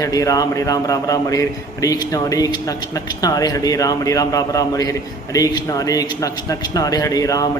Hare Ram Ram Ram Hare Hare Krishna Krishna Krishna Hare Hare Ram Ram Ram Hare Hare Krishna Krishna Krishna Hare Hare Ram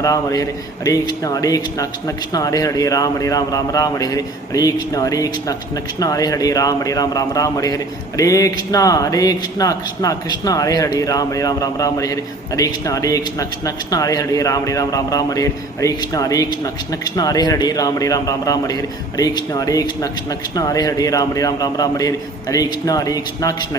Ram Hare Hare Krishna Krishna Krishna Hare Hare Ram Ram Hare Hare Krishna Krishna Krishna Hare Hare Ram Ram Hare Hare Krishna Krishna Krishna Hare Hare Ram Ram Hare Hare Krishna Krishna Krishna Hare Hare Ram Ram Hare Hare Krishna Krishna Krishna Hare Hare Ram Ram Hare Hare Krishna Krishna Krishna Hare Hare Ram Ram Hare Hare Krishna Krishna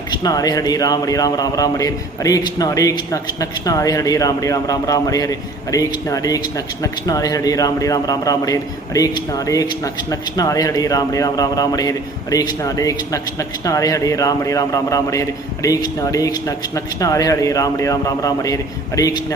Krishna Hare Hare Ram Ram Hare Hare Krishna Krishna Krishna Hare Hare Ram Ram Hare Hare Krishna Krishna Krishna Hare Hare Ram Ram Hare Hare Krishna Krishna Krishna Hare Hare Ram Ram Hare Hare Krishna Krishna Krishna Hare Hare Ram Ram Hare Hare Krishna Krishna Krishna Hare Hare Ram Ram Hare Hare Krishna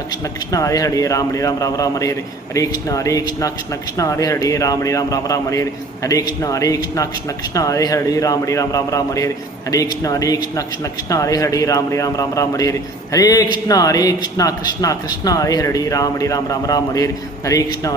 Krishna Krishna Hare Hare Ram Ram Hare Hare Krishna Krishna Krishna Hare Hare Ram Ram Hare Hare Krishna Krishna Krishna Hare Hare Ram Ram Hare Hare Krishna Krishna Krishna Hare Hare Ram Ram Hare Hare Krishna Krishna Krishna Hare Hare Ram Ram Hare Hare Krishna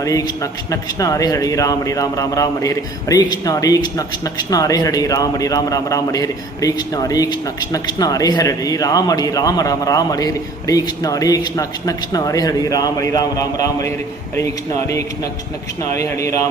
Krishna Krishna Hare Hare Ram Ram Hare Hare Krishna Krishna Krishna Hare Hare Ram Ram Hare Hare Krishna Krishna Krishna Hare Hare Ram Ram Hare Hare Krishna Krishna Krishna Hare Hare Ram Ram Hare Hare Krishna Krishna Krishna Hare Hare Ram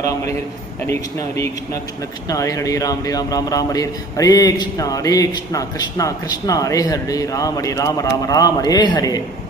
Ram Hare Hare Krishna Krishna Hare Hare Ram Ram Hare Hare Krishna Krishna Krishna Hare Hare Ram Ram Hare Hare.